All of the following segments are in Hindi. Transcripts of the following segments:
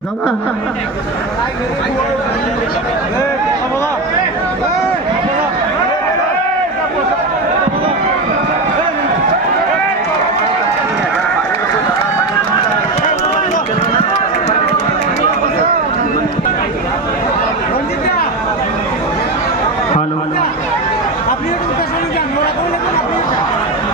हेलो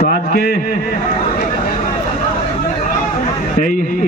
तो आज के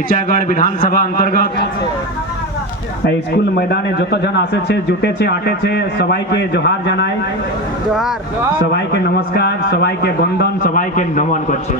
इचागढ़ विधानसभा अंतर्गत स्कूल मैदाने जो जन आसे छे जुटे छे आटे छे सबाई के जोहार जानाय जोहार सबाई के नमस्कार सबाई के बंधन सबाई के नमन करछे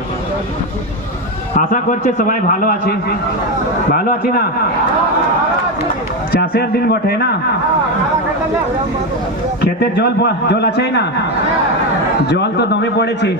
आशा करछे सबाई भालो आछि ना चाषेर दिन बटे ना खेते जल आछे ना जल तो दमे पड़ेছে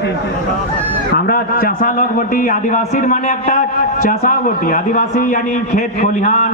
আমরা চাষা লোক বটি आदिवासी माने একটা চাষা বটি आदिवासी यानी खेत खलिहान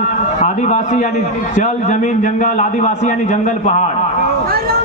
आदिवासी यानी जल जमीन जंगल आदिवासी यानी जंगल पहाड़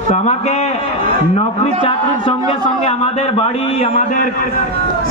तो আমাকে नौकरी चाकरिर संगे संगे আমাদের বাড়ি আমাদের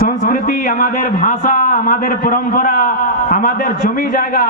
संस्कृति আমাদের भाषा আমাদের परंपरा আমাদের जमी जायगा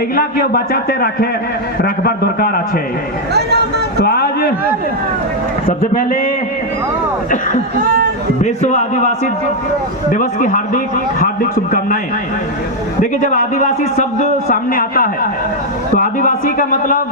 एगला के बचाते रखबार दरकार आछे। तो आज सबसे पहले विश्व आदिवासी दिवस की हार्दिक शुभकामनाएं। देखिए जब आदिवासी शब्द सामने आता है तो आदिवासी का मतलब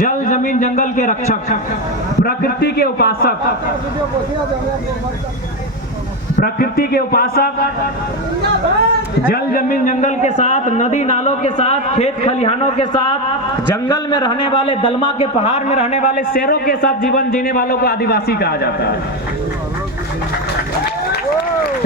जल जमीन जंगल के रक्षक प्रकृति के उपासक जल जमीन जंगल के साथ नदी नालों के साथ खेत खलिहानों के साथ जंगल में रहने वाले दलमा के पहाड़ में रहने वाले शेरों के साथ जीवन जीने वालों को आदिवासी कहा जाता है।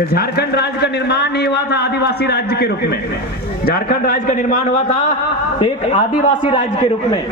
झारखंड राज्य का निर्माण ही हुआ था आदिवासी राज्य के रूप में। झारखंड राज्य का निर्माण हुआ था एक आदिवासी राज्य के रूप में।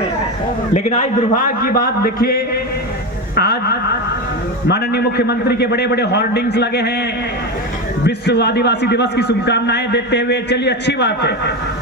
लेकिन आज दुर्भाग्य की बात देखिए, आज माननीय मुख्यमंत्री के बड़े बड़े होर्डिंग्स लगे हैं विश्व आदिवासी दिवस की शुभकामनाएं देते हुए। चलिए अच्छी बात है,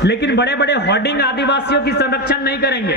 लेकिन बड़े बड़े होर्डिंग आदिवासियों की संरक्षण नहीं करेंगे।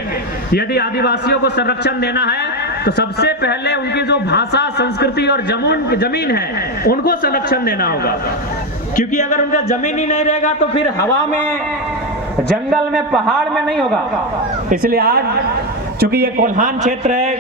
यदि आदिवासियों को संरक्षण देना है तो सबसे पहले उनकी जो भाषा संस्कृति और जमीन है उनको संरक्षण देना होगा, क्योंकि अगर उनका जमीन ही नहीं रहेगा तो फिर हवा में जंगल में पहाड़ में नहीं होगा। इसलिए आज चूंकि ये कोल्हान क्षेत्र है,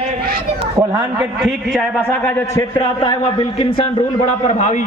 कोल्हान के ठीक चाईबासा का जो क्षेत्र आता है वह विल्किंसन रूल बड़ा प्रभावी,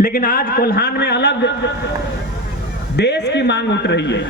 लेकिन आज कोल्हान में अलग देश की मांग उठ रही है।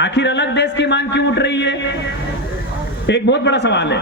आखिर अलग देश की मांग क्यों उठ रही है? एक बहुत बड़ा सवाल है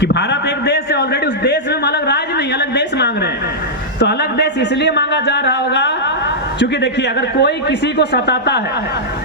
कि भारत एक देश है, ऑलरेडी उस देश में हम अलग राज्य नहीं अलग देश मांग रहे हैं। तो अलग देश इसलिए मांगा जा रहा होगा क्योंकि देखिए अगर कोई किसी को सताता है,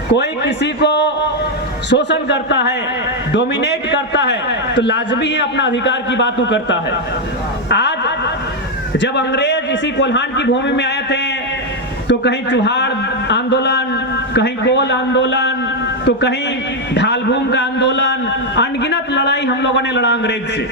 कोई किसी को शोषण करता है, डोमिनेट करता है, तो लाजमी है अपना अधिकार की बात वो करता है। आज जब अंग्रेज इसी कोल्हान की भूमि में आए थे तो कहीं चुहाड़ आंदोलन, कहीं कोल आंदोलन, तो कहीं ढालभूम का आंदोलन, अनगिनत लड़ाई हम लोगों ने लड़ा अंग्रेज से।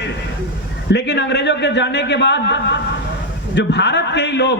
लेकिन अंग्रेजों के जाने के बाद जो भारत के ही लोग,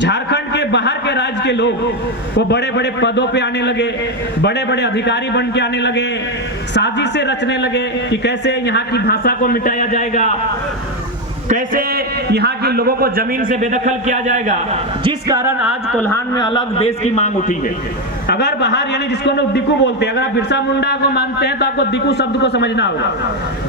झारखंड के बाहर के राज्य के लोग, वो बड़े बड़े पदों पे आने लगे, बड़े बड़े अधिकारी बन के आने लगे, साजिशें रचने लगे कि कैसे यहाँ की भाषा को मिटाया जाएगा, कैसे यहाँ के लोगों को जमीन से बेदखल किया जाएगा, जिस कारण आज कोल्हान में अलग देश की मांग उठी है। अगर बाहर यानी जिसको लोग दिकू बोलते हैं, अगर आप बिरसा मुंडा को मानते हैं तो आपको दिकू शब्द को समझना होगा।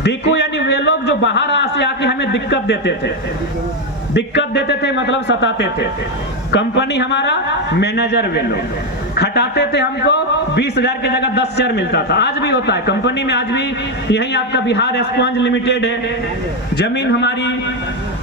दिकू यानी वे लोग जो बाहर से आके हमें दिक्कत देते थे मतलब सताते थे। कंपनी हमारा, मैनेजर वे लोग खटाते थे हमको, 20,000 की जगह 10,000 मिलता था। आज भी होता है कंपनी में, आज भी यही आपका बिहार स्पंज लिमिटेड है, जमीन हमारी,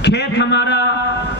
खेत हमारा,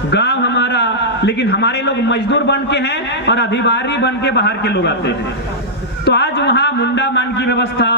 गांव हमारा, लेकिन हमारे लोग मजदूर बन के हैं और अधिकारी बन के बाहर के लोग आते हैं। तो आज वहां मुंडा मान की व्यवस्था,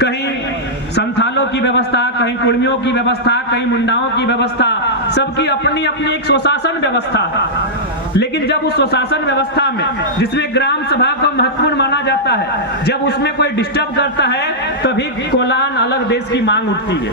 कहीं संथालों की व्यवस्था, कहीं कुर्मियों की व्यवस्था, कहीं मुंडाओं की व्यवस्था, सबकी अपनी अपनी एक स्वशासन व्यवस्था है। लेकिन जब उस स्वशासन व्यवस्था में जिसमें ग्राम सभा को महत्वपूर्ण माना जाता है, जब उसमें कोई डिस्टर्ब करता है तभी कोल्हान अलग देश की मांग उठती है।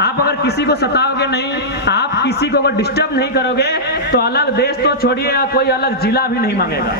आप अगर किसी को सताओगे नहीं, आप किसी को अगर डिस्टर्ब नहीं करोगे तो अलग देश तो छोड़िए, कोई अलग जिला भी नहीं मांगेगा।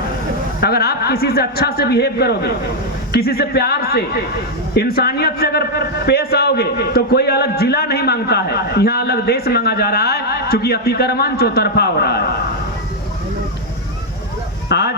अगर आप किसी से अच्छा से बिहेव करोगे, किसी से प्यार से, इंसानियत से अगर पेश आओगे, तो कोई अलग जिला नहीं मांगता है, यहाँ अलग देश मांगा जा रहा है, क्योंकि अतिक्रमण चौतरफा हो रहा है। आज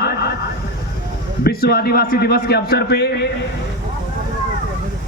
विश्व आदिवासी दिवस के अवसर पे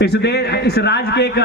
इस राज्य के एक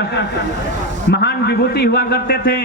महान विभूति हुआ करते थे,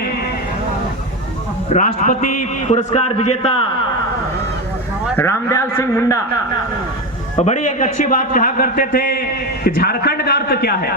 राष्ट्रपति पुरस्कार विजेता रामदयाल सिंह मुंडा, और बड़ी एक अच्छी बात कहा करते थे कि झारखंड का अर्थ क्या है,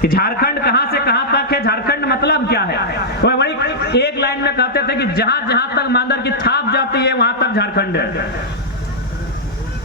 कि झारखंड कहां से कहां तक है, झारखंड मतलब क्या है। वो बड़ी एक लाइन में कहते थे कि जहां जहां तक मांदर की थाप जाती है वहां तक झारखंड है।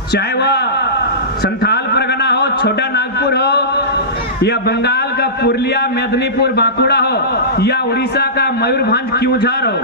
चाहे वह संथाल परगना हो, छोटा नागपुर हो, या बंगाल का पुरलिया, मेदिनीपुर, बांकुड़ा हो, या उड़ीसा का मयूरभंज, क्योंझार हो,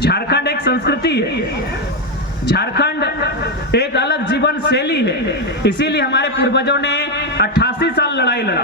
झारखंड एक संस्कृति है, झारखंड एक अलग जीवन शैली है। इसीलिए हमारे पूर्वजों ने 88 साल लड़ाई लड़ा,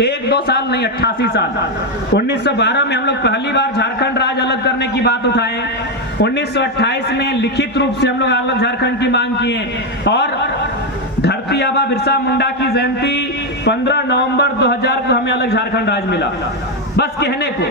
1-2 साल नहीं, 88 साल। 1912 में हम लोग पहली बार झारखंड राज्य अलग करने की बात उठाए, 1928 में लिखित रूप से हम लोग अलग झारखंड की मांग किए, और धरती आबा बिरसा मुंडा की जयंती 15 नवंबर 2000 को हमें अलग झारखंड राज्य मिला। बस कहने को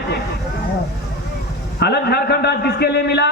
अलग झारखंड राज्य किसके लिए मिला?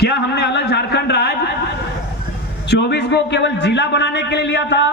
क्या हमने अलग झारखंड राज्य 24 को केवल जिला बनाने के लिए लिया था?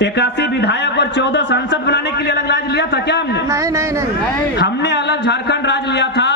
81 विधायक और 14 सांसद बनाने के लिए अलग राज्य लिया था क्या हमने? नहीं। हमने अलग झारखंड राज्य लिया था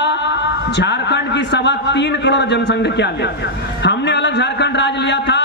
झारखंड की 3.25 करोड़ जनसंख्या ले। हमने अलग झारखंड राज्य लिया था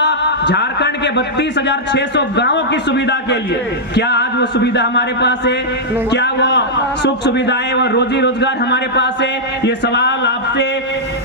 झारखंड के 32,600 गांवों की सुविधा के लिए। क्या आज वो सुविधा हमारे पास है? क्या वो सुख सुविधाएं, वो रोजी रोजगार हमारे पास है? ये सवाल आपसे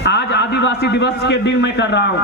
आज आदिवासी दिवस के दिन मैं कर रहा हूँ।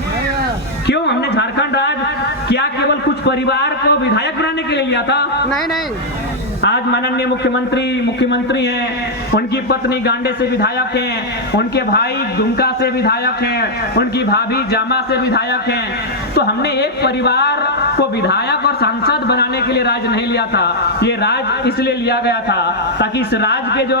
क्यों हमने झारखंड राज्य क्या केवल कुछ परिवार को विधायक बनाने के लिए लिया था? नहीं। आज माननीय मुख्यमंत्री हैं, उनकी पत्नी गांडे से विधायक हैं, उनके भाई दुमका से विधायक हैं, उनकी भाभी जामा से विधायक हैं। तो हमने एक परिवार को विधायक और सांसद बनाने के लिए राज्य नहीं लिया था। ये राज्य इसलिए लिया गया था ताकि इस राज्य के जो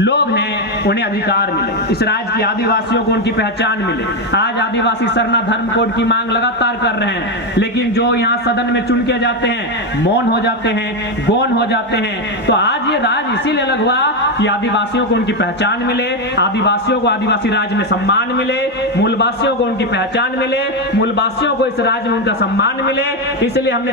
लोग हैं उन्हें अधिकार मिले, इस राज्य के आदिवासियों को उनकी पहचान मिले। आज आदिवासी सरना धर्म कोड की मांग लगातार कर रहे हैं, लेकिन जो यहाँ सदन में चुन के जाते हैं मौन हो जाते हैं, गौन हो जाते हैं। तो आज ये राज्य इसीलिए अलग हुआ कि आदिवासियों को उनकी पहचान मिले, आदिवासियों को आदिवासी राज्य में सम्मान मिले, मूलवासियों को उनकी पहचान मिले, मूलवासियों को इस राज्य में उनका सम्मान मिले। इसलिए हमने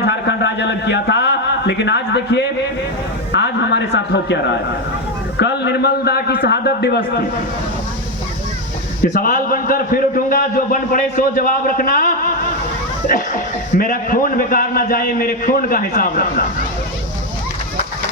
झारखंड राज्य अलग किया था। लेकिन आज देखिए आज हमारे साथ हो क्या रहा है। कल निर्मल दा की शहादत दिवस थी कि सवाल बनकर फिर उठूंगा, जो बन पड़े सो जवाब रखना, मेरा खून बेकार ना जाए, मेरे खून का हिसाब रखना।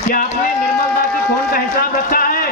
क्या आपने निर्मल दा के खून का हिसाब रखा है?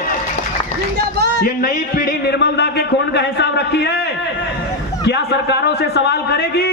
ये नई पीढ़ी निर्मल दा के खून का हिसाब रखी है? क्या सरकारों से सवाल करेगी,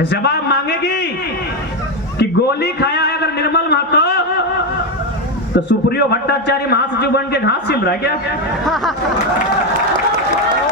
जवाब मांगेगी कि गोली खाया है अगर निर्मल महतो तो सुप्रियो भट्टाचार्य महासचिव बन के घास छिल रहा है क्या?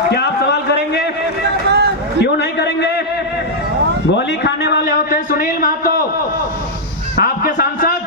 क्या आप सवाल करेंगे? क्यों नहीं करेंगे? गोली खाने वाले होते हैं सुनील महतो, आपके सांसद,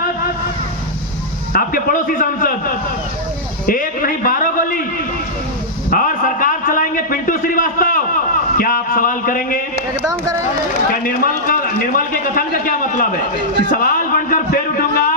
आपके पड़ोसी सांसद, एक नहीं 12 गोली, और सरकार चलाएंगे पिंटू श्रीवास्तव। क्या आप सवाल करेंगे? एकदम करेंगे। क्या निर्मल के कथन का क्या मतलब है कि सवाल बनकर फिर उठूंगा,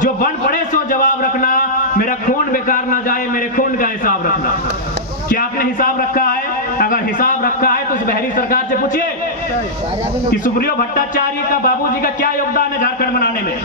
जो बन पड़े सो जवाब रखना, मेरा खून बेकार ना जाए, मेरे खून का हिसाब रखना। क्या आपने हिसाब रखा है? अगर हिसाब रखा है तो इस बहरी सरकार से पूछिए कि सुप्रियो भट्टाचार्य का बाबूजी का क्या योगदान है झारखंड बनाने में,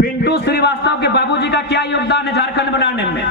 पिंटू श्रीवास्तव के बाबूजी का क्या योगदान है झारखंड बनाने में,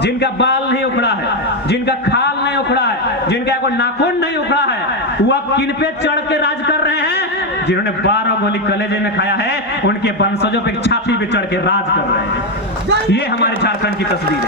जिनका बाल नहीं उखड़ा है, जिनका खाल नहीं उखड़ा है, जिनका कोई नाखून नहीं उखड़ा है, वो अब किन पे चढ़ के राज कर रहे हैं? जिन्होंने 12 गोली कलेजे में खाया है, उनके वंशजों पे छाती पे चढ़ के राज कर रहे हैं। ये हमारे झारखंड की तस्वीर है।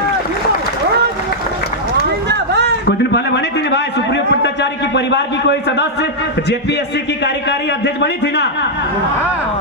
कुछ दिन पहले बनी थी ना भाई, सुप्रियो भट्टाचार्य की परिवार की कोई सदस्य जेपीएससी की कार्यकारी अध्यक्ष बनी थी ना?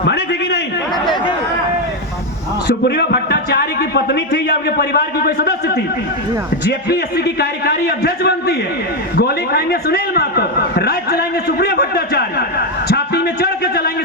बनी थी कि नहीं? सुप्रियो भट्टाचार्य की पत्नी थी या उनके परिवार की कोई सदस्य थी? जेपीएससी की कार्यकारी अध्यक्ष बनती है। गोली खाएंगे सुनील महतो, राज चलाएंगे सुप्रियो भट्टाचार्य, छाती में चढ़ के चलाएंगे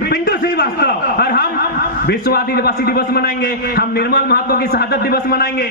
पिंटू श्रीवास्तव, और हम विश्व आदिवासी दिवस मनाएंगे, हम निर्मल महतो की शहादत दिवस मनाएंगे।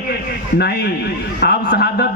नहीं, अब शहादत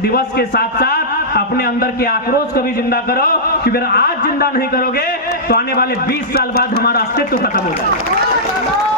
दिवस के साथ साथ अपने अंदर के आक्रोश को भी जिंदा करो कि अगर आज जिंदा नहीं करोगे तो आने वाले 20 साल बाद हमारा अस्तित्व खत्म हो जाएगा।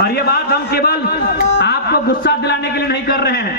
और ये बात हम केवल आपको गुस्सा दिलाने के लिए नहीं कर रहे हैं।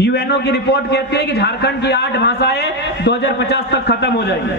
यूएनओ की रिपोर्ट कहती है कि झारखंड की 8 भाषाएं 2050 तक खत्म हो जाएंगी।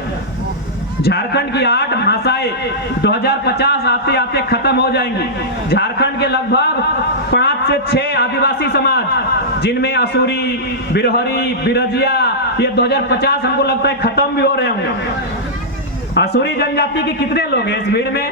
झारखंड की 8 भाषाएं 2050 आते आते खत्म हो जाएंगी। झारखंड के लगभग 5 से 6 आदिवासी समाज, जिनमें असुरी, बिरहरी, बिरजिया, ये 2050 हमको लगता है खत्म भी हो रहे होंगे। असुरी जनजाति के कितने लोग हैं इस भीड़ में,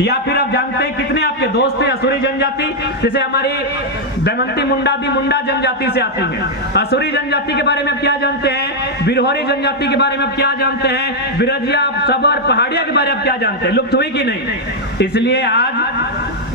या फिर आप जानते हैं कितने आपके दोस्त हैं असुरी जनजाति? जैसे हमारी दमयंती मुंडा दी मुंडा जनजाति से आती है। असुरी जनजाति के बारे में आप क्या जानते हैं? बिरहोरी जनजाति के बारे में आप क्या जानते हैं? बिरजिया, सबर, पहाड़िया के बारे में आप क्या जानते हैं? लुप्त हुई कि नहीं? इसलिए आज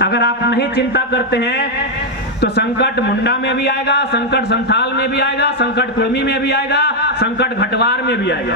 अगर आप नहीं चिंता करते हैं तो संकट मुंडा में भी आएगा, संकट संथाल में भी आएगा, संकट कुर्मी में भी आएगा, संकट घटवार में भी आएगा।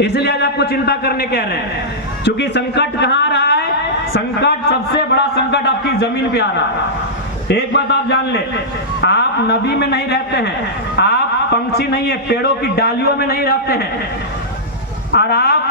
इसलिए आज आपको चिंता करने कह रहे हैं, क्योंकि संकट कहां आ रहा है? संकट, सबसे बड़ा संकट आपकी जमीन पे आ रहा है। एक बात आप जान ले, आप नदी में नहीं रहते हैं, आप पंछी नहीं है, पेड़ों की डालियों में नहीं रहते हैं, और आप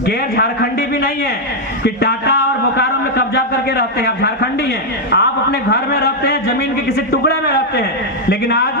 गैर झारखंडी भी नहीं है कि टाटा और बोकारो में कब्जा करके रहते हैं। आप झारखंडी हैं, आप अपने घर में रहते हैं, जमीन के किसी टुकड़े में रहते हैं। लेकिन आज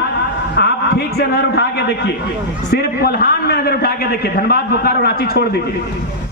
आप ठीक से नजर उठा के देखिए, सिर्फ कोल्हान में नजर उठा के देखिए, धनबाद, बोकारो, रांची छोड़ दीजिए,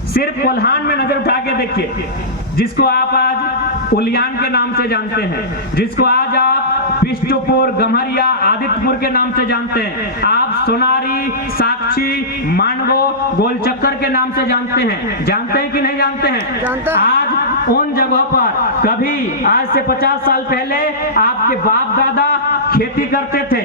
सिर्फ कोल्हान में नजर उठा के देखिए, जिसको आप आज उलियान के नाम से जानते हैं, जिसको आज आप बिष्टुपुर, गम्हरिया, आदित्यपुर के नाम से जानते हैं, आप सोनारी, साक्षी, मांडवो, गोलचक्कर के नाम से जानते हैं कि नहीं जानते हैं? आज उन जगहों पर कभी आज से 50 साल पहले आपके बाप दादा खेती करते थे,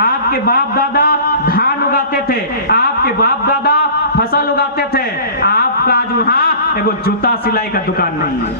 आपके बाप दादा धान उगाते थे, आपके बाप दादा फसल उगाते थे। आपका आज वहां एगो जूता सिलाई का दुकान नहीं है।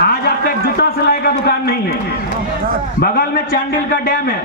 आज आपका एक जूता सिलाई का दुकान नहीं है। बगल में चांडिल का डैम है,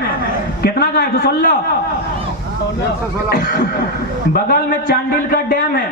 कितना का है? 116। बगल में चांडिल का डैम है,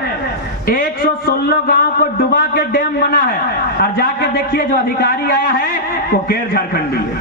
116 गांव को डुबा के डैम बना है। और जाके देखिए जो अधिकारी आया है वो गैर झारखंडी है,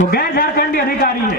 वो गैर झारखंडी अधिकारी है।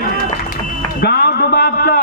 गांव डूबा आपका,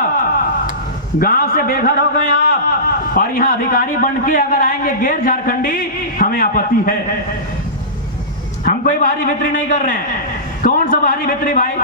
गांव से बेघर हो गए आप, और यहाँ अधिकारी बन के अगर आएंगे गैर झारखंडी, हमें आपत्ति है। हम कोई बाहरी भित्री नहीं कर रहे हैं। कौन सा बाहरी भित्री भाई?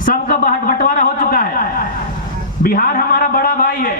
सबका बंटवारा हो चुका है। बिहार हमारा बड़ा भाई है,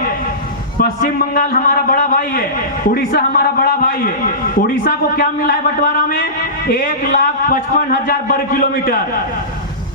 पश्चिम बंगाल हमारा बड़ा भाई है, उड़ीसा हमारा बड़ा भाई है। उड़ीसा को क्या मिला है बंटवारा में? 1,55,000 वर्ग किलोमीटर।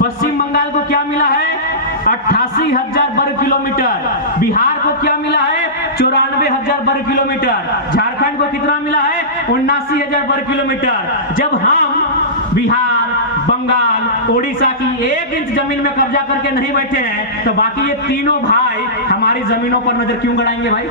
पश्चिम बंगाल को क्या मिला है? 88,000 वर्ग किलोमीटर। बिहार को क्या मिला है? 94,000 वर्ग किलोमीटर। झारखंड को कितना मिला है? 79,000 वर्ग किलोमीटर। जब हम बिहार, बंगाल, उड़ीसा की 1 इंच जमीन में कब्जा करके नहीं बैठे हैं, तो बाकी ये तीनों भाई हमारी जमीनों पर नजर क्यों गड़ाएंगे भाई?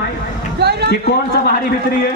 ये कौन सा बाहरी भित्री है?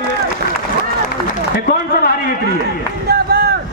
ये कौन सा बाहरी भित्री है?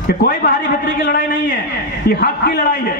कि कोई बाहरी भित्री की लड़ाई नहीं है, ये हक की लड़ाई है।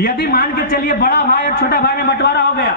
यदि मान के चलिए बड़ा भाई और छोटा भाई में बंटवारा हो गया,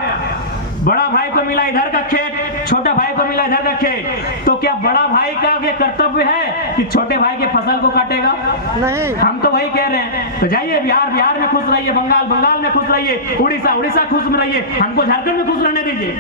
बड़ा भाई को मिला इधर का खेत, छोटा भाई को मिला इधर का खेत, तो क्या बड़ा भाई का ये कर्तव्य है कि छोटे भाई के फसल को काटेगा? नहीं। हम तो वही कह रहे हैं, तो जाइए बिहार में खुश रहिए, बंगाल में खुश रहिए, उड़ीसा खुश में रहिए, हमको झारखंड में खुश रहने दीजिए।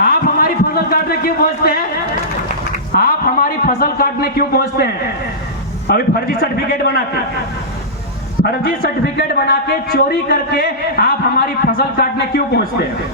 आप हमारी फसल काटने क्यों पहुंचते हैं? आप हमारी फसल काटने क्यों पहुंचते हैं? अभी फर्जी सर्टिफिकेट बना के चोरी करके आप हमारी फसल काटने क्यों पहुंचते हैं?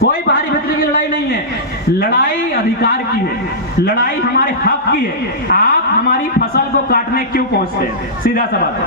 कोई बाहरी भित्री की लड़ाई नहीं है, लड़ाई अधिकार की है, लड़ाई हमारे हक की है। आप हमारी फसल को काटने क्यों पहुंचते हैं? सीधा सा बात है।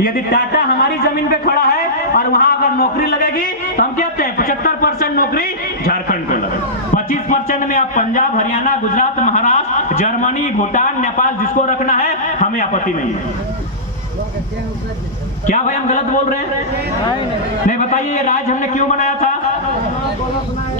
यदि टाटा हमारी जमीन पे खड़ा है और वहां अगर नौकरी लगेगी तो हम कहते हैं 75% नौकरी झारखंड को लगेगी, 25% में आप पंजाब, हरियाणा, गुजरात, महाराष्ट्र, जर्मनी, भूटान, नेपाल जिसको रखना है, हमें आपत्ति नहीं है। क्या भाई हम गलत बोल रहे हैं? नहीं, बताइए ये राज्य हमने क्यों बनाया था?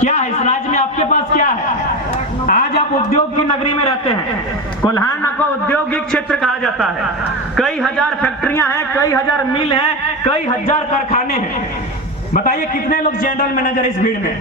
क्या है इस राज्य में? आपके पास क्या है? आज आप उद्योग की नगरी में रहते हैं। कोल्हान को औद्योगिक क्षेत्र कहा जाता है। कई हजार फैक्ट्रियां हैं, कई हजार मिल हैं, कई हजार कारखाने हैं। बताइए कितने लोग जनरल मैनेजर इस भीड़ में?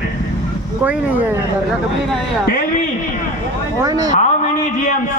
कोई नहीं है। Tell me, how many GMs?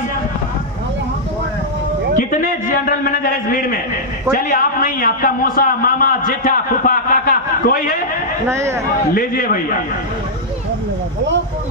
कितने जनरल मैनेजर है इस भीड़ में? चलिए आप नहीं है, आपका मौसा, मामा, जेठा, फूफा, काका कोई है? नहीं है। लीजिए भैया।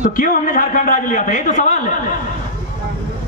तो क्यों हमने झारखंड राज्य लिया था? ये तो सवाल है।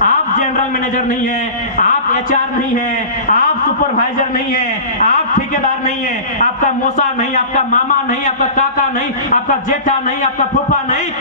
आप जनरल मैनेजर नहीं है, आप एचआर नहीं है, आप सुपरवाइजर नहीं है, आप ठेकेदार नहीं है, आपका मौसा नहीं, आपका मामा नहीं, आपका काका नहीं, आपका जेठा नहीं, आपका फूफा नहीं,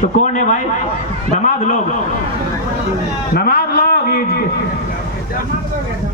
तो कौन है भाई? दामाद लोग। दामाद लोग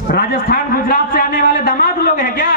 राजस्थान गुजरात से आने वाले दामाद लोग हैं क्या?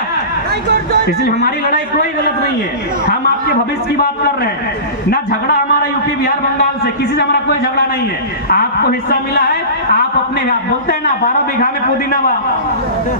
इसलिए हमारी लड़ाई कोई गलत नहीं है। हम आपके भविष्य की बात कर रहे हैं। ना झगड़ा हमारा यूपी बिहार बंगाल से, किसी से हमारा कोई झगड़ा नहीं है। आपको हिस्सा मिला है, आप अपने बोलते हैं ना 12 बीघा में पुदीना बा,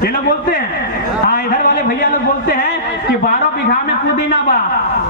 ये लोग बोलते हैं। हाँ, इधर वाले भैया लोग बोलते हैं कि 12 बीघा में पुदीना बा।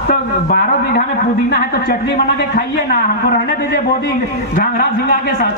तो 12 बीघा में पुदीना है तो चटनी बना के खाइए ना, हमको रहने दीजिए बोदी घाघरा झींगा के साथ।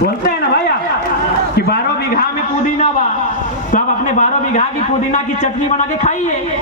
बोलते हैं ना भैया कि 12 बीघा में पुदीना बा, तो आप अपने 12 बीघा की पुदीना की चटनी बना के खाइए।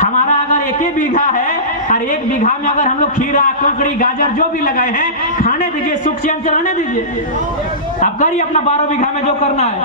हमारा अगर 1 बीघा है और 1 बीघा में अगर हम लोग खीरा, ककड़ी, गाजर जो भी लगाए हैं, खाने दीजिए, सुख चैन से रहने दीजिए। आप करिए अपना 12 बीघा में जो करना है।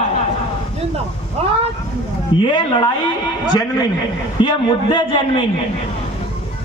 ये लड़ाई जेन्युइन है, ये मुद्दे जेन्युइन है।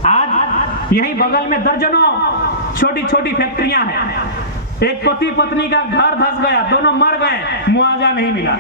आज यही बगल में दर्जनों छोटी छोटी फैक्ट्रियां हैं। एक पति पत्नी का घर धस गया, दोनों मर गए, मुआवजा नहीं मिला।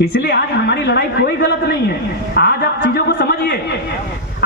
इसलिए आज हमारी लड़ाई कोई गलत नहीं है। आज आप चीजों को समझिए।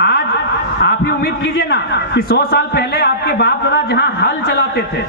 आज आप ही उम्मीद कीजिए ना कि 100 साल पहले आपके बाप दादा जहां हल चलाते थे,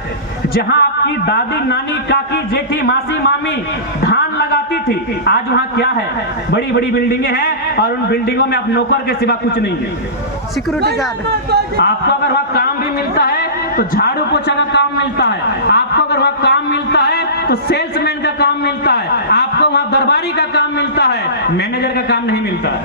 जहां आपकी दादी, नानी, काकी, जेठी, मासी, मामी धान लगाती थी, आज वहां क्या है? बड़ी बड़ी बिल्डिंगें हैं और उन बिल्डिंगों में आप नौकर के सिवा कुछ नहीं है। Security guard. आपको अगर वहां काम भी मिलता है तो झाड़ू पोछा का काम मिलता है। आपको अगर वहां काम मिलता है तो सेल्समैन का काम मिलता है। आपको वहां दरबारी का काम मिलता है, मैनेजर का काम नहीं मिलता है।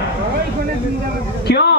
क्यों?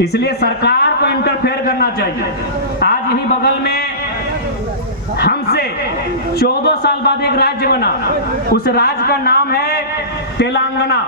इसलिए सरकार को इंटरफेयर करना चाहिए। आज यही बगल में हमसे 14 साल बाद एक राज्य बना, उस राज्य का नाम है तेलंगाना।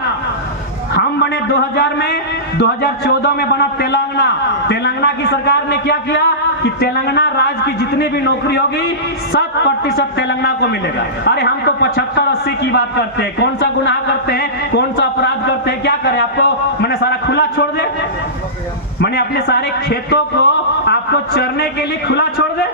हम बने 2000 में, 2014 में बना तेलंगाना। तेलंगाना की सरकार ने क्या किया कि तेलंगाना राज्य की जितनी भी नौकरी होगी 100% तेलंगाना को मिलेगा। अरे हम तो 75-80 की बात करते हैं। कौन सा गुनाह करते हैं, कौन सा अपराध करते हैं, क्या करें? आपको मैंने सारा खुला छोड़ दे, मैंने अपने सारे खेतों को आपको चरने के लिए खुला छोड़ दे,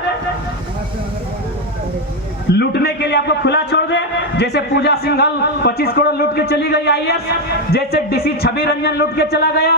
लूटने के लिए आपको खुला छोड़ दे। जैसे पूजा सिंघल 25 करोड़ लूट के चली गई IAS, जैसे DC छवि रंजन लूट के चला गया,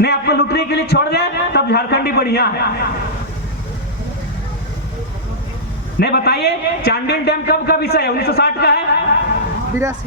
नहीं आपको लूटने के लिए छोड़ दे, तब झारखंडी बढ़िया है। नहीं बताइए, चांडिल डैम कब का विषय है? 1960 का है,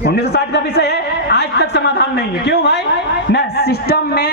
1960 का विषय है। आज तक समाधान नहीं है। क्यों भाई? ना सिस्टम में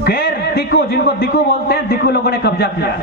गैर दिक्कू, जिनको दिक्कू बोलते हैं, दिक्कू लोगों ने कब्जा किया।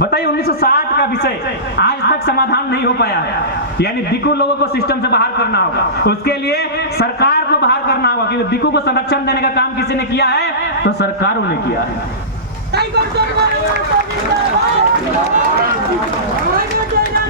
बताइए, 1960 का विषय आज तक समाधान नहीं हो पाया है। यानी दिक्कू लोगों को सिस्टम से बाहर करना होगा। उसके लिए सरकार को बाहर करना होगा। कि दिक्कू को संरक्षण देने का काम किसी ने किया है तो सरकारों ने किया है।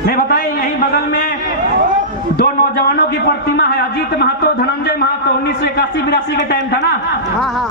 नहीं बताइए, यही बगल में 2 नौजवानों की प्रतिमा है, अजीत महतो, धनंजय महतो। 1981-82 का टाइम था ना? हाँ हाँ,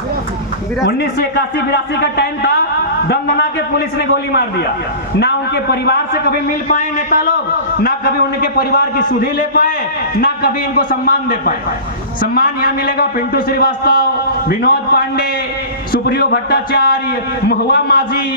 1981-82 का टाइम था। दमदमा के पुलिस ने गोली मार दिया। ना उनके परिवार से कभी मिल पाए नेता लोग, ना कभी उनके परिवार की सुधि ले पाए, ना कभी इनको सम्मान दे पाए। सम्मान यहाँ मिलेगा पिंटू श्रीवास्तव, विनोद पांडे, सुप्रियो भट्टाचार्य, महुआ माझी।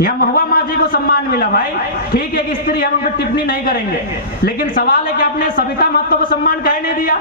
यहाँ महुआ माझी को सम्मान मिला भाई, ठीक है कि स्त्री, हम उन पर टिप्पणी नहीं करेंगे, लेकिन सवाल है कि आपने सविता महतो को सम्मान काहे नहीं दिया?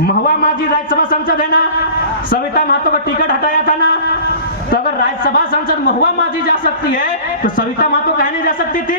महुआ माझी राज्यसभा सांसद है ना, सविता महतो का टिकट हटाया था ना। तो अगर राज्यसभा सांसद महुआ माझी जा सकती है तो सविता महतो काहे नहीं जा सकती थी?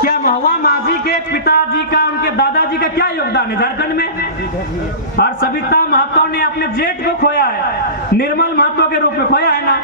क्या महुआ माझी के पिताजी का, उनके दादाजी का क्या योगदान है झारखंड में? और सविता महतो ने अपने जेठ को खोया है, निर्मल महतो के रूप में खोया है ना।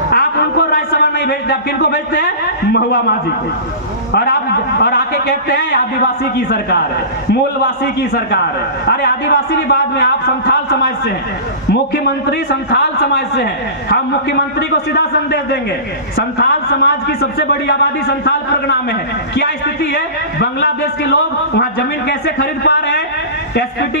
आप उनको राज्यसभा नहीं भेजते, आप किनको भेजते हैं? महुआ माझी को। और आप और आके कहते हैं आदिवासी की सरकार है, मूलवासी की सरकार है। अरे आदिवासी की बात में, आप संथाल समाज से हैं, मुख्यमंत्री संथाल समाज से हैं। हम मुख्यमंत्री को सीधा संदेश देंगे, संथाल समाज की सबसे बड़ी आबादी संथाल परगना में है। क्या स्थिति है? बांग्लादेश के लोग वहां जमीन कैसे खरीद पा रहे हैं? एसपीटी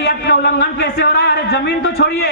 एक्ट का उल्लंघन कैसे हो रहा है? अरे जमीन तो छोड़िए,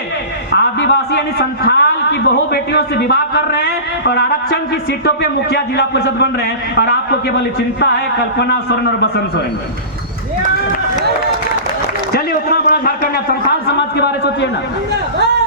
आदिवासी यानी संथाल की बहु बेटियों से विवाह कर रहे हैं और आरक्षण की सीटों पे मुखिया जिला परिषद बन रहे हैं, और आपको केवल चिंता है कल्पना सोरेन और बसंत सोरेन। चलिए, उतना बड़ा झारखंड है, संथाल समाज के बारे में सोचिए ना,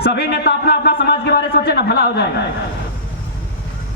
सभी नेता अपना अपना समाज के बारे में सोचे ना, भला हो जाएगा।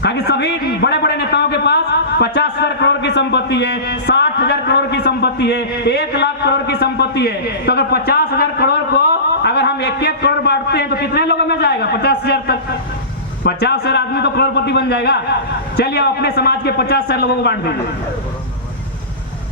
ताकि सभी बड़े बड़े नेताओं के पास 50,000 करोड़ की संपत्ति है, 60,000 करोड़ की संपत्ति है, 1 लाख करोड़ की संपत्ति है, तो अगर 50,000 करोड़ को अगर हम 1-1 करोड़ बांटते हैं तो कितने लोगों में जाएगा? 50,000 तक। 50,000 आदमी तो करोड़पति बन जाएगा। चलिए, आप अपने समाज के 50,000 लोगों को बांट दीजिए।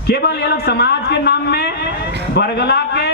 केवल ये लोग समाज के नाम में बरगला के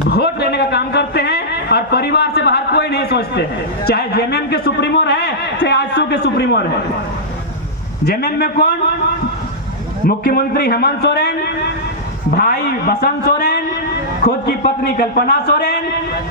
वोट लेने का काम करते हैं और परिवार से बाहर कोई नहीं सोचते हैं। चाहे जेएमएम के सुप्रीमो रहे, चाहे आजसू के सुप्रीमो रहे। जेएमएम में कौन? मुख्यमंत्री हेमंत सोरेन, भाई बसंत सोरेन, खुद की पत्नी कल्पना सोरेन,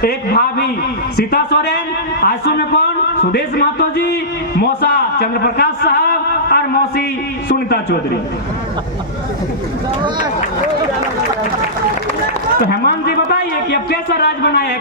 एक भाभी सीता सोरेन। आजसू में कौन? सुदेश महतो जी, मौसा चंद्रप्रकाश साहब और मौसी सुनीता चौधरी। तो हेमंत जी बताइए कि अब कैसा राज बनाए?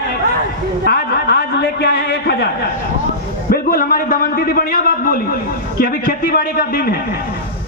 आज लेके आए हैं 1,000। बिल्कुल हमारी दमनती थी, बढ़िया बात बोली कि अभी खेती बाड़ी का दिन है।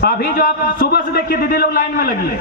अभी जो आप सुबह से देखिए दीदी लोग लाइन में लगी है,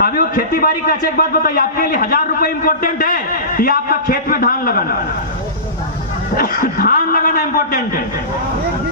अभी वो खेती बाड़ी का। एक बात बताइए, आपके लिए 1,000 रुपए इंपॉर्टेंट है या आपका खेत में धान लगाना? धान लगाना इंपॉर्टेंट है।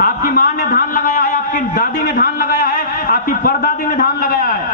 आपकी माँ ने धान लगाया है, आपकी दादी ने धान लगाया है, आपकी परदादी ने धान लगाया है।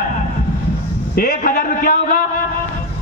1,000 में क्या होगा?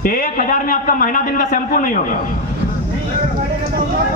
1,000 में आपका महीना दिन का शैम्पू नहीं होगा।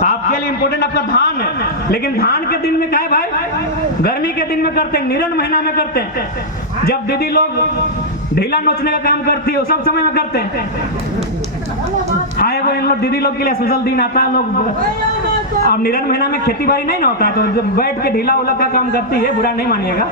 आपके लिए इंपॉर्टेंट आपका धान है, लेकिन धान के दिन में क्या है भाई? गर्मी के दिन में करते हैं, निरन महीना में करते हैं, जब दीदी लोग ढीला नोचने का काम करती है, सब समय में करते हैं। हाँ, वो इन लोग दीदी लोग के लिए स्पेशल दिन आता है। लोग अब निरन महीना में खेती बाड़ी नहीं ना होता है, तो जब बैठ के ढीला उलग का काम करती है, बुरा नहीं मानिएगा।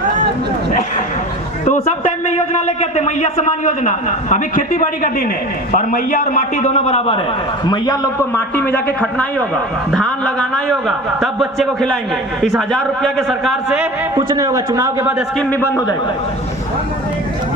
तो सब टाइम में योजना लेके आते, मैया समान योजना। अभी खेती बाड़ी का दिन है और मैया और माटी दोनों बराबर है। मैया लोग को माटी में जाके खटना ही होगा, धान लगाना ही होगा, तब बच्चे को खिलाएंगे। इस 1,000 रुपया के सरकार से कुछ नहीं होगा। चुनाव के बाद स्कीम भी बंद हो जाएगा।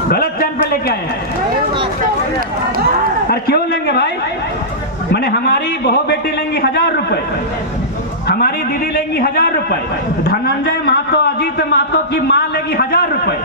गलत टाइम पे लेके आए हैं। और क्यों लेंगे भाई? मैंने हमारी बहु बेटी लेंगी 1,000 रुपए, हमारी दीदी लेंगी 1,000 रुपए, धनंजय महतो अजीत महतो की माँ लेगी 1,000 रुपए,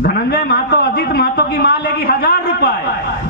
धनंजय महतो अजीत महतो की माँ लेगी 1,000 रुपए,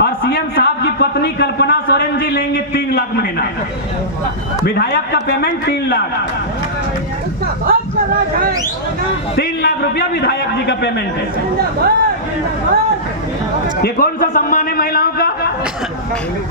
और सीएम साहब की पत्नी कल्पना सोरेन जी लेंगे 3 लाख महीना। विधायक का पेमेंट 3 लाख, 3 लाख रुपया विधायक जी का पेमेंट है। ये कौन सा सम्मान है महिलाओं का?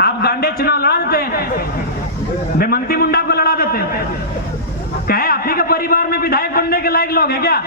आप गांडे चुनाव लड़ा देते हैं, बेमंती मुंडा को लड़ा देते हैं। कहे आप ही के परिवार में विधायक बनने के लायक लोग हैं क्या?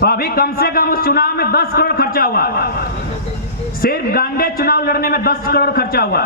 तो अभी कम से कम उस चुनाव में 10 करोड़ खर्चा हुआ, सिर्फ गांडे चुनाव लड़ने में 10 करोड़ खर्चा हुआ,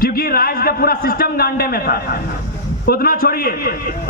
क्योंकि राज्य का पूरा सिस्टम गांडे में था। उतना छोड़िए,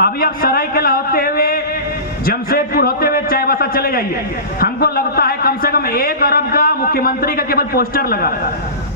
अभी आप सरायकेला होते हुए, जमशेदपुर होते हुए चाईबासा चले जाइए, हमको लगता है कम से कम 1 अरब का मुख्यमंत्री का केवल पोस्टर लगा।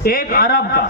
1 अरब का,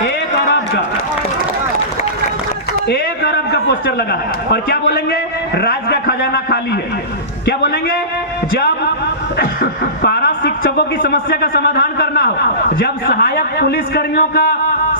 1 अरब का, 1 अरब का पोस्टर लगा है। और क्या बोलेंगे? राज्य का खजाना खाली है। क्या बोलेंगे? जब पारा शिक्षकों की समस्या का समाधान करना हो, जब सहायक पुलिस कर्मियों का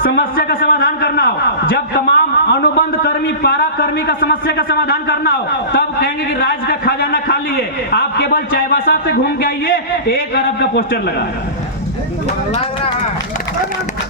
समस्या का समाधान करना हो, जब तमाम अनुबंध कर्मी, पारा कर्मी का समस्या का समाधान करना हो, तब कहेंगे कि राज्य का खजाना खाली है। आप केवल चाईबासा से घूम के आइए, 1 अरब का पोस्टर लगा है।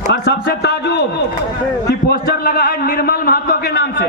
और सबसे ताजुब कि पोस्टर लगा है निर्मल महतो के नाम से,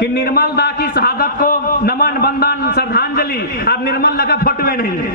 कि निर्मल दा की शहादत को नमन, बंदन, श्रद्धांजलि। अब निर्मल दा का फटवे नहीं है,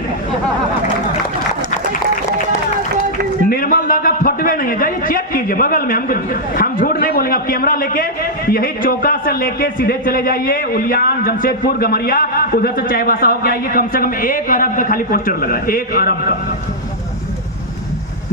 निर्मल दा का फटवे नहीं है। जाइए चेक कीजिए बगल में, हम झूठ नहीं बोलेंगे। आप कैमरा लेके यही चौका से लेके सीधे चले जाइए उलियान, जमशेदपुर, गमरिया, उधर से चाईबासा होके आइए। कम से कम 1 अरब का खाली पोस्टर लगा है, 1 अरब का।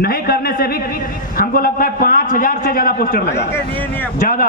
नहीं करने से भी हमको लगता है 5,000 से ज्यादा पोस्टर लगा, ज्यादा,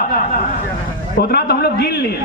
उतना तो हम लोग गिन लिए।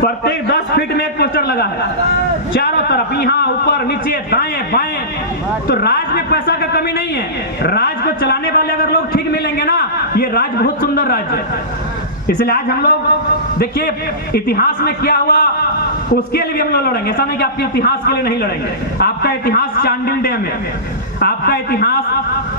प्रत्येक 10 फीट में 1 पोस्टर लगा है, चारों तरफ, यहाँ, ऊपर, नीचे, दाएं बाएं। तो राज्य में पैसा का कमी नहीं है। राज्य को चलाने वाले अगर लोग ठीक मिलेंगे ना, ये राज्य बहुत सुंदर राज्य है। इसलिए आज हम लोग देखिए इतिहास में क्या हुआ उसके लिए भी हम लोग लड़ेंगे। ऐसा नहीं कि आपके इतिहास के लिए नहीं लड़ेंगे। आपका इतिहास चांडिल डैम है, आपका इतिहास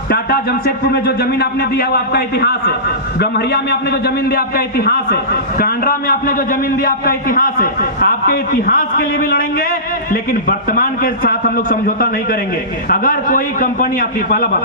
टाटा जमशेदपुर में जो जमीन आपने दिया वो आपका इतिहास है, गम्हरिया में आपने जो जमीन दिया आपका इतिहास है, कांडरा में आपने जो जमीन दिया आपका इतिहास है। आपके इतिहास के लिए भी लड़ेंगे, लेकिन वर्तमान के साथ हम लोग समझौता नहीं करेंगे। अगर कोई कंपनी आती है, पहला बात,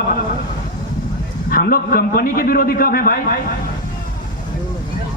हम लोग कंपनी के विरोधी कब हैं भाई?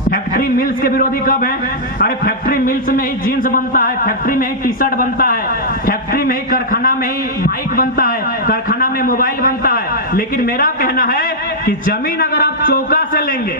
फैक्ट्री मिल्स के विरोधी कब हैं? अरे फैक्ट्री मिल्स में ही जीन्स बनता है, फैक्ट्री में ही टी शर्ट बनता है, फैक्ट्री में ही, कारखाना में ही बाइक बनता है, कारखाना में मोबाइल बनता है। लेकिन मेरा कहना है कि जमीन अगर आप चौका से लेंगे,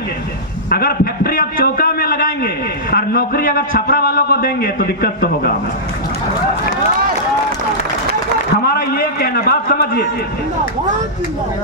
अगर फैक्ट्री आप चौका में लगाएंगे और नौकरी अगर छपरा वालों को देंगे तो दिक्कत तो होगा। हमारा ये कहना, बात समझिए,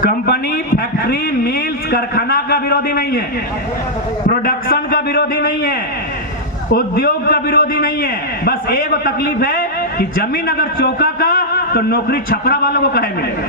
कंपनी, फैक्ट्री, मिल्स, कारखाना का विरोधी नहीं है, प्रोडक्शन का विरोधी नहीं है, उद्योग का विरोधी नहीं है। बस एक तकलीफ है कि जमीन अगर चौका का तो नौकरी छपरा वालों को कहे मिलेगा।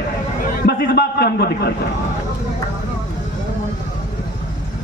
बस इस बात का हमको दिक्कत है।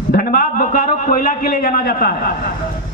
धनबाद बोकारो कोयला के लिए जाना जाता है,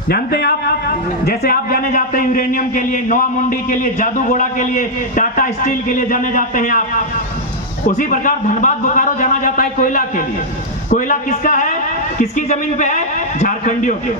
जानते हैं आप? जैसे आप जाने जाते हैं यूरेनियम के लिए, नोआ मुंडी के लिए, जादूगोड़ा के लिए, टाटा स्टील के लिए जाने जाते हैं आप, उसी प्रकार धनबाद बोकारो जाना जाता है कोयला के लिए। कोयला किसका है? किसकी जमीन पे है? झारखंडियों के।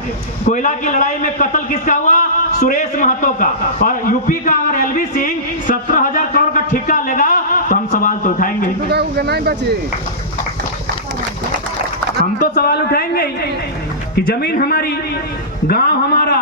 कोयला की लड़ाई में कत्ल किसका हुआ? सुरेश महतो का। और यूपी का और एलवी सिंह 17,000 करोड़ का ठेका लेगा तो हम सवाल तो उठाएंगे, हम तो सवाल उठाएंगे कि जमीन हमारी, गांव हमारा,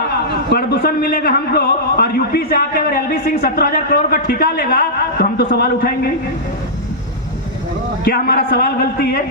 प्रदूषण मिलेगा हमको, और यूपी से आके अगर एलवी सिंह 17,000 करोड़ का ठेका लेगा तो हम तो सवाल उठाएंगे। क्या हमारा सवाल गलती है?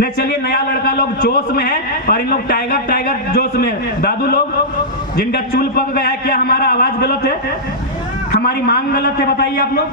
नहीं, चलिए, नया लड़का लोग जोश में है और इन लोग टाइगर जोश में। दादू लोग जिनका चूल पक गया है, क्या हमारा आवाज गलत है? हमारी मांग गलत है? बताइए आप लोग।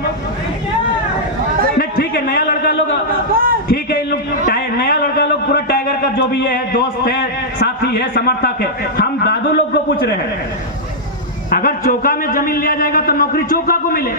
नहीं, ठीक है, नया लड़का लोग, ठीक है, इन लोग नया लड़का लोग पूरा टाइगर का जो भी है, दोस्त है, साथी है, समर्थक है। हम दादू लोग को पूछ रहे हैं, अगर चौका में जमीन लिया जाएगा तो नौकरी चौका को मिले।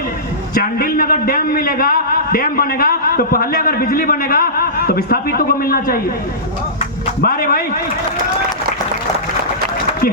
चांडिल में अगर डैम मिलेगा, डैम बनेगा तो पहले अगर बिजली बनेगा तो विस्थापितों को मिलना चाहिए। बारे भाई कि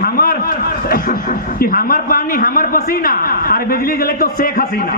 हमार पानी, हमार पसीना, और बिजली जले तो शेख हसीना।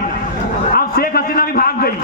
अब शेख हसीना भी भाग गई।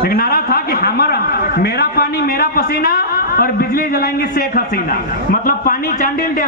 एक नारा था कि हमारा, मेरा पानी मेरा पसीना, और बिजली जलाएंगे शेख हसीना। मतलब पानी चांडिल डैम